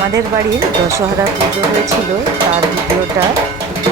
আমাদের বাড়ির দশহরা পুজো হয়েছিল, তার ভিডিওটা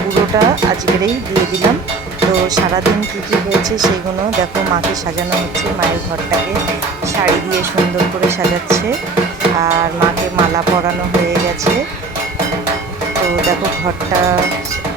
পুরোটা আজকেরই দিয়ে দিলাম। তো সারাদিন কী কী হয়েছে সেইগুলো দেখো। মাকে সাজানো হচ্ছে, মায়ের ঘরটাকে শাড়ি দিয়ে সুন্দর করে সাজাচ্ছে, আর মাকে মালা পরানো হয়ে গেছে। তো দেখো ঘরটা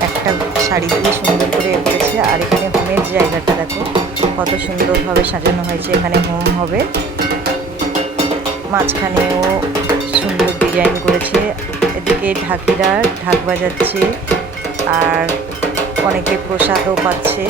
একটা শাড়ি দিয়ে সুন্দর করে করেছে। আর এখানে হোমের জায়গাটা দেখো কত সুন্দরভাবে সাজানো হয়েছে, এখানে হোম হবে। মাঝখানেও সুন্দর ডিজাইন করেছে। এদিকে ঢাকিরা ঢাক বাজাচ্ছে, আর অনেকে প্রসাদও পাচ্ছে।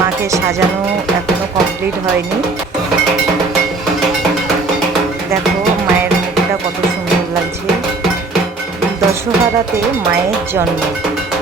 মাকে সাজানো এখনো কমপ্লিট হয়নি। দেখো মায়ের মুখটা কত সুন্দর লাগছে। দশহরাতে মায়ের জন্ম,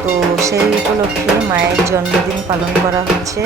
তো সেই উপলক্ষে মায়ের জন্মদিন পালন করা হচ্ছে।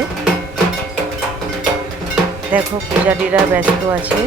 দেখো পূজারীরা ব্যস্ত আছে,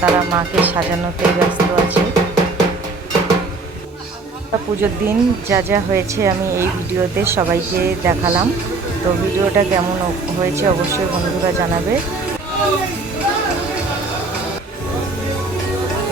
তারা মাকে সাজানোতে ব্যস্ত আছে। পুজোর দিন যা যা হয়েছে আমি এই ভিডিওতে সবাইকে দেখালাম। তো ভিডিওটা কেমন হয়েছে অবশ্যই বন্ধুরা জানাবে।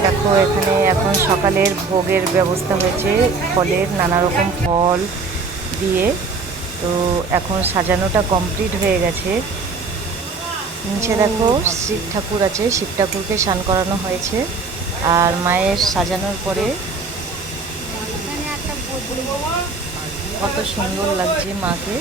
দেখো এখানে এখন সকালের ভোগের ব্যবস্থা হয়েছে, ফলের নানা রকম ফল দিয়ে। তো এখন সাজানোটা কমপ্লিট হয়ে গেছে। নিচে দেখো শিব ঠাকুর আছে, শিব ঠাকুরকে স্নান করানো হয়েছে। আর মায়ের সাজানোর পরে কত সুন্দর লাগছে মাকে।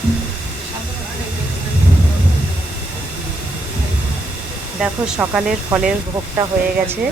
দেখো সকালের ফলের ভোগটা হয়ে গেছে,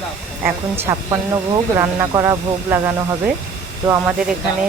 এখন 56 ভোগ রান্না করা ভোগ লাগানো হবে। তো আমাদের এখানে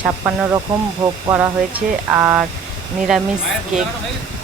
56 রকম ভোগ করা হয়েছে, আর নিরামিষ কেক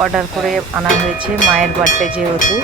অর্ডার করে আনা হয়েছে মায়ের বার্থডে যেহেতু।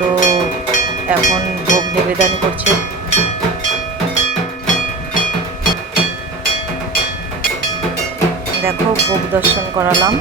তো এখন ভোগ নিবেদন করছে। দেখো ভোগ দর্শন করালাম।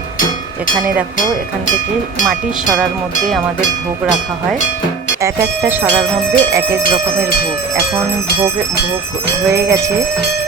এখানে দেখো এখান থেকে মাটির সরার মধ্যে আমাদের ভোগ রাখা হয়, এক একটা সরার মধ্যে এক এক রকমের ভোগ। এখন ভোগ হয়ে গেছে,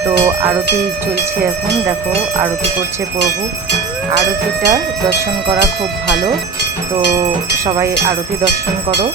তো আরতি চলছে। এখন দেখো আরতি করছে প্রভু। আরতিটা দর্শন করা খুব ভালো, তো সবাই আরতি দর্শন করো।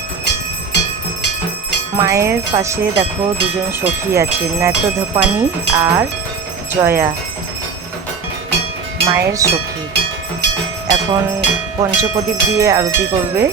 মায়ের পাশে দেখো দুজন সখী আছে, নেত্রধপানি আর জয়া, মায়ের সখী। এখন পঞ্চপ্রদীপ দিয়ে আরতি করবে।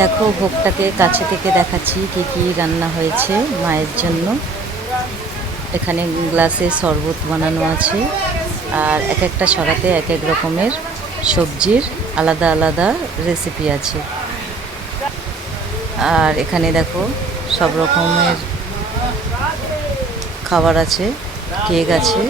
দেখো ভোগটাকে কাছে থেকে দেখাচ্ছি কি কি রান্না হয়েছে মায়ের জন্য। এখানে গ্লাসে শরবত বানানো আছে, আর এক একটা সরাতে এক এক রকমের সবজির আলাদা আলাদা রেসিপি আছে। আর এখানে দেখো সব রকমের খাবার আছে, কেক আছে,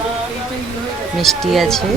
মিষ্টি আছে।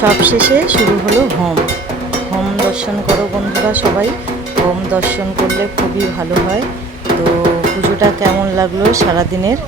সব শেষে শুরু হলো হোম দর্শন করো বন্ধুরা সবাই। হোম দর্শন করলে খুবই ভালো হয়। তো পুজোটা কেমন লাগলো সারাদিনের